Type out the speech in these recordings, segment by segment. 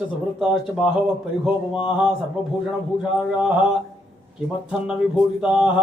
सुहृताश्च बाहवः परिघोपमाः सर्वभूषणभूषायाः किमर्थं न विभूषिताः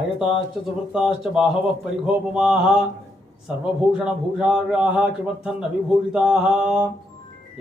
आयताश्च सुहृताश्च बाहवः परिघोपमाः सर्वभूषणभूषायाः किमर्थं न विभूषिताः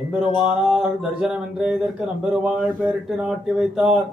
எம்பெருமானார் தரிசனமென்றேதற்கு நம்பெருமாள் பேரிட்டு நாட்டி வைத்தார்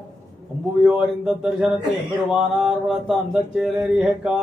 அம்புவியோர் இந்த தரிசனத்தை எம்பெருமானார் வளர்த்த அந்த சேலேரிஹேக்கா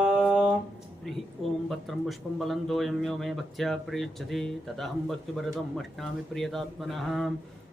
ओं पत्रं पुष्पं बलन्दोऽयं यो मे भक्त्या प्रयुज्यते तदहं भक्तिभरतम् अष्टामि प्रियतात्मनः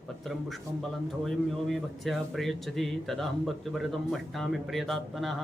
पत्रं पुष्पं बलन्दोऽयं यो मे भक्त्या प्रयुज्यते तदहं भक्तिभरतम् अष्टामि प्रियतात्मनः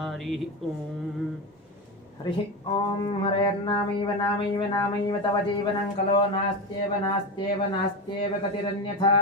हरिः ॐ हरेर्नामैव नामैव नामैव तव जीवनं कलो नास्त्येव नास्त्येव नास्त्येव गतिरन्यथा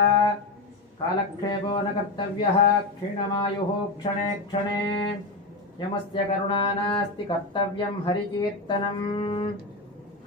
कालक्षेपो न कर्तव्यः क्षीणमायुः क्षणे क्षणे यमस्य करुणा नास्ति कर्तव्यं हरिकीर्तनम्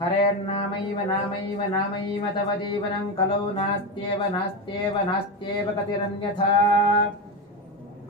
हरेर्नामैव नामैव नामैव तव जीवनं कलौ नास्त्येव नास्त्येव नास्त्येव गतिरन्यथा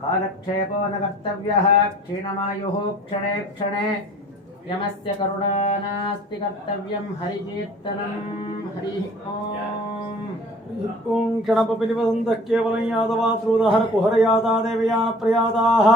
कालक्षेपो न कर्तव्यः क्षीणमायुः क्षणे क्षणे यमस्य करुणा नास्ति कर्तव्यं हरिकीर्तनम् हरिः ॐ क्षणपपि निवसन्तः केवलं यादवात्रूदहर कुहरयादा देवयान प्रयादाः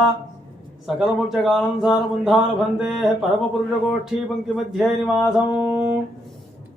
सकलमुच्चकालं सारबन्धारबन्धेः परमपुरुषगोष्ठी पङ्क्तिमध्ये निवासं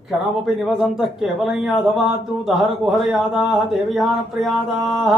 क्षणमपि निवसन्तः केवलं यादवात्रूदहर कुहरयादाः देवयान प्रयादाः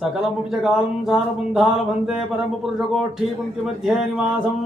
सकलमुच्चकालं सारबन्धारबन्धे परमपुरुषगोष्ठी पङ्क्तिमध्ये निवासं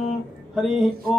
हरिः ॐ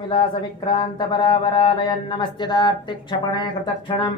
विलासविक्रान्तपरावरालयन् नमस्यदार्तिक्षपणे कृतक्षणं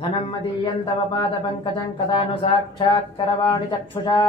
धनं मदीयं तव पादपङ्कजं कदा नु साक्षात्करवाणि चक्षुषा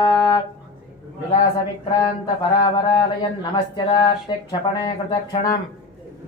विलासविक्रान्तपरावरालयन् नमस्यदार्तिक्षपणे कृतक्षणं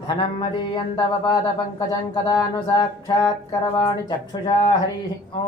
धनं मदीयं तव पादपङ्कजं कदा नु साक्षात्करवाणि चक्षुषा हरिः ॐ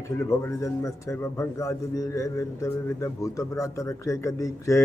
अखिल भवन जन्मस्थैव भङ्गादिवीरेविदभूतभ्रातरक्षैकदीक्षे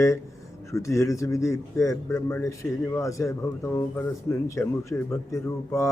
श्रुतिहिरसविदीप्ते ब्रह्मणि श्रीनिवासे भवतमो परस्मिन् शमुषे भक्तिरूपा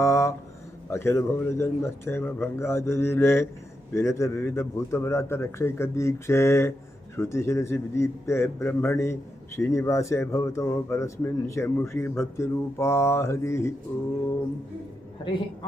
अखिल भवन जन्मस्थैव भङ्गादिवीरे विरत विविधभूतभ्रातरक्षैकदीक्षे श्रुतिशिरसि ब्रह्मणि श्रीनिवासे भवतमो परस्मिन् शमुषी भक्तिरूपा हरिः ॐ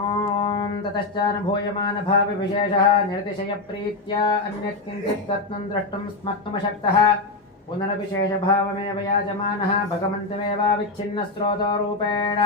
ततश्चानुभूयमानभावविशेषः निरतिशयप्रीत्या अन्यत् किञ्चित् कर्तुं द्रष्टुं स्मर्तुमशक्तः पुनरविशेषभावमेव याजमानः भगवन्तमेवाविच्छिन्नस्रोतोरूपेण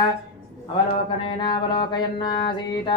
अवलोकनेनावलोकयन्नासीत्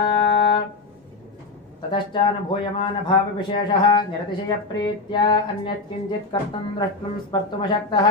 ततश्चानुभूयमानभावविशेषः निरतिशयप्रीत्या अन्यत् किञ्चित् कर्तुं द्रष्टुं स्मर्तुमशक्तः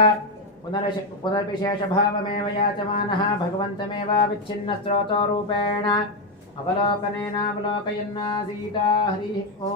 पुनर्विशेषभावमेव याचमानः भगवन्तमेवाविच्छिन्नस्रोतोरूपेण अवलोकनेनावलोकयन्नासीत् हरिः ॐ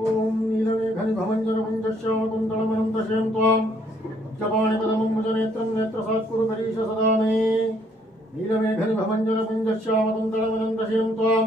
नीलमेघनिभमञ्जनमञ्जश्यामकुन्तलमनं दशयं त्वां अब्जपाणिपदमम्बुजनेत्रं नेत्रसात्कुरु करीश सदा मे नीलमेघनिभमञ्जनमञ्जश्यामकुन्तलमनं दशयं त्वां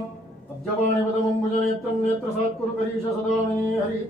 अब्जपाणिपदमम्बुजनेत्रं नेत्रसात्कुरु करीश सदा मे हरिः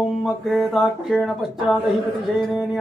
ॐ अग्रेताक्षेण पश्चादहिपतिशयनेन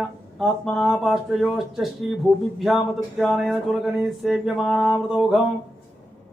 आत्मना पार्श्वयोश्च श्रीभूमिभ्यामतुत्यानेन चुलकनी सेव्यमानामृतौघम्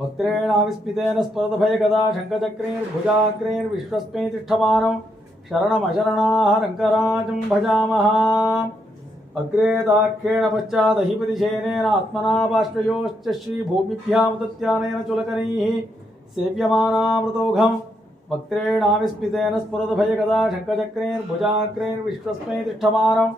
वक्त्रेणाविस्मितेन स्फुरदभयगदा शङ्खचक्रेर्भुजाग्रेर्विश्वस्मै तिष्ठमानं शरणमशरणाः रङ्गराजं भजामः अग्रेताक्षेण पश्चादहिपतिशयनेन आत्मना पार्श्वयोश्च श्रीभूमिभ्यामतुत्यानेन चुलकनैः सेव्यमानामृतौघम् वक्त्रेणाविस्मितेन स्फुरदभयगदा शङ्खचक्रेर्भुजाग्रेर्विश्वस्मै तिष्ठमानं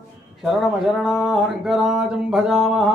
शरणमशरणाः रङ्गराजं भजामः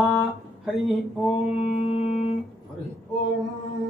हरिः ॐ ओम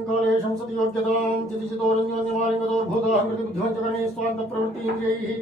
कालेशं सतियोग्यतां चिदिचितोरन्योन्यमालिङ्गतोर्भूतां कृतिबुद्धिवञ्चकरणे स्वान्तप्रवृत्तीन्द्रियैः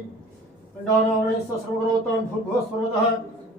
खण्डानावरणैः सर्वकरोत्तां भूर्भुवस्वर्वतः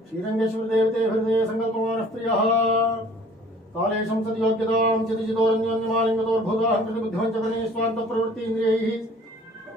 श्रीरङ्गेश्वरदेवते हृदये सङ्कल्पमानः प्रियः कालेशं सतियोग्यतां चिदिचितोरन्योन्यमालिङ्गतोर्भूतां कृतिबुद्धिवञ्चकरणे स्वान्तप्रवृत्तीन्द्रियैः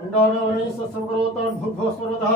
खण्डानावरणैः सर्वकरोत्तां भूर्भुवस्वर्वतः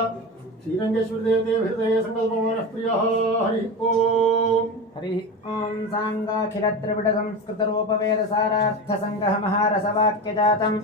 श्रीरङ्गेश्वरदेवते हृदये सङ्कल्पमानः प्रियः हरि ओम हरि ओम सांगाखिलद्रविडसंस्कृतरूपवेदसारार्थसङ्गः महारसवाक्यजातं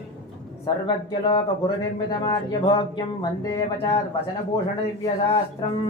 सर्वज्ञलोकगुरुनिर्मितमार्यभोग्यं वन्दे वचनभूषणदिव्यशास्त्रम्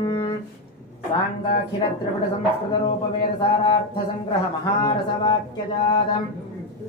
सांगाखिलद्रविडसंस्कृतरूपवेदसारार्थसङ्ग्रह महारसवाक्यजातं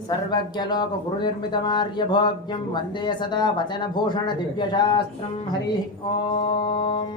सर्वज्ञलोकगुरुनिर्मितमार्यभोग्यं वन्दे सदा वचनभूषणदिव्यशास्त्रं हरि ओम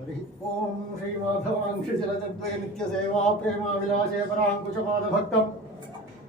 हरि ओम श्रीमाधवांशजलजद्वय नित्यसेवा प्रेमाविलासे पराङ्कुशपादभक्तं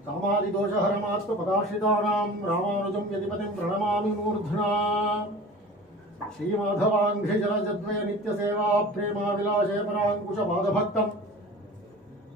कामादिदोषहरमात्मपदाश्रितानां रामानुजं यतिपतिं प्रणमामि मूर्ध्ना श्रीमाधवांशजलजद्वय नित्यसेवा प्रेमाविलासे पराङ्कुशपादभक्तं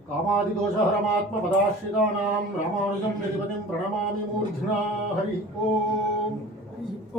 कामादिदोषहरमात्मपदाश्रितानां रामानुजं यतिपतिं प्रणमामि मूर्ध्ना हरि ओम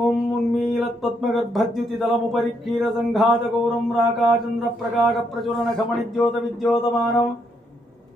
ओम उन्मीलत्पद्मगर्भद्युतितलमुपरि क्षीरसङ्घातगौरं राकाचन्द्रप्रकाशप्रचुरणखमणिज्योतविद्योतमानम्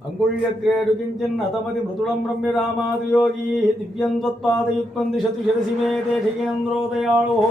अङ्गुल्यग्रेडु किञ्चिन्नतमति मृदुलं रम्यरामादियोगीः दिव्यं त्वत्पादयुक्तं दिशतु शिरसि मे देशिकेन्द्रोदयाळुः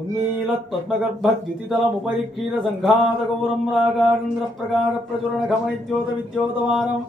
उन्मीलत्पद्मगर्भद्युतितलमुपरि क्षीरसङ्घातगौरं राकाचन्द्रप्रकाशप्रचुरणखमणिज्योतविद्योतमानम्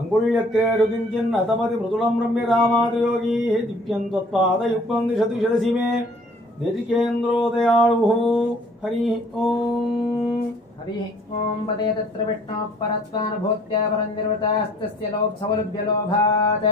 अंगुल्यक्रेडु किञ्चिन्नतमति मृदुलं रम्यरामादियोगीः दिव्यं त्वत्पादयुक्तं दिशतु शिरसि मे देशिकेन्द्रोदयाळुः हरि ओम पदे तत्र विष्णोः परत्वानुभूत्या परन्निर्वृतास्तस्य लोभसौलभ्यलोभात्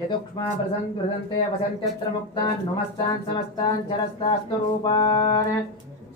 यदुक्ष्मा प्रसन्ते वसन्त्यत्र मुक्तान् नुमस्तान् समस्तान् चरस्तास्तु रूपान्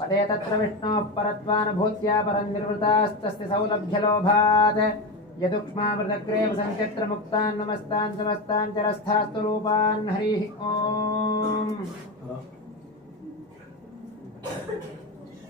पदे तत्र विष्णोः परत्वानुभूत्या परन्निर्वृतास्तस्य सौलभ्यलोभात् यदुक्ष्मामृतग्रे वसन्त्यत्र मुक्तान् नमस्तान् समस्तान् चरस्थास्तु रूपान् हरिः ओम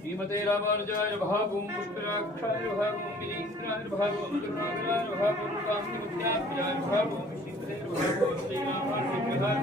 श्रीमते रामानुजाय भागुं पुष्कराक्षाय भागुं विनीत्राय भागुं करुणाकराय भागुं कान्तिमुद्याभ्याय भागुं श्रीमते भागुं श्रीरामानुजाय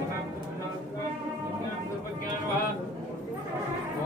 भागुं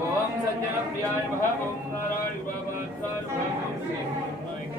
ओम सज्जनप्रियाय भागुं नारायण बाबाचार्य भागुं श्रीनारायण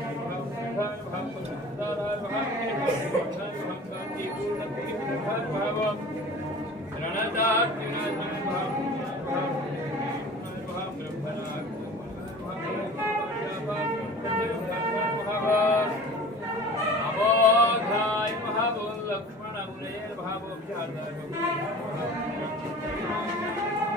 भागुं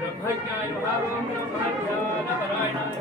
ब्रह्मज्ञाय भावं ब्रह्मज्ञानपरायणाय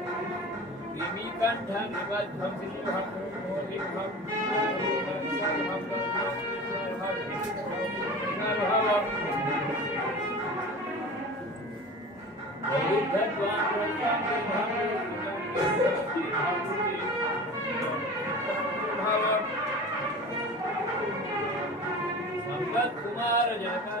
कुमार जयकार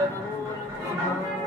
नमो नमः